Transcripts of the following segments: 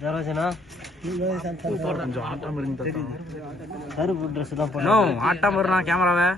ஜெயராஜனா கொஞ்சம் ஆட்டம் இருந்து கருப்பு ட்ரெஸ் தான் போடணும். ஆட்டம் வரும்னா கேமராவை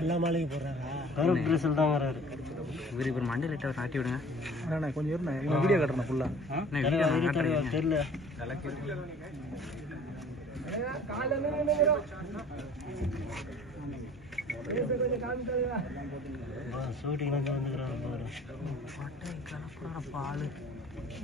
எல்லா மாலையும் போடுறாரா? கருப்பு ட்ரெஸ்ஸில் தான் வராரு. இவர் இப்போ மண்டே லைட்டாக நாட்டி விடுங்க. கொஞ்சம் இருந்தேன் வீடியோ கட்டுறேன் ஃபுல்லா. தெரியல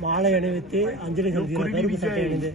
மாலை அணிவித்து அஞ்சலி செலுத்துகிறார். கருப்பு சட்டை அணிந்து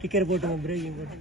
டிக்கெட் போட்டுங்க, பிரேக்கிங் போட்டு.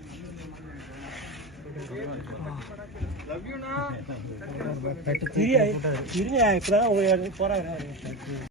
இருங்க இப்பதான் போறாரு.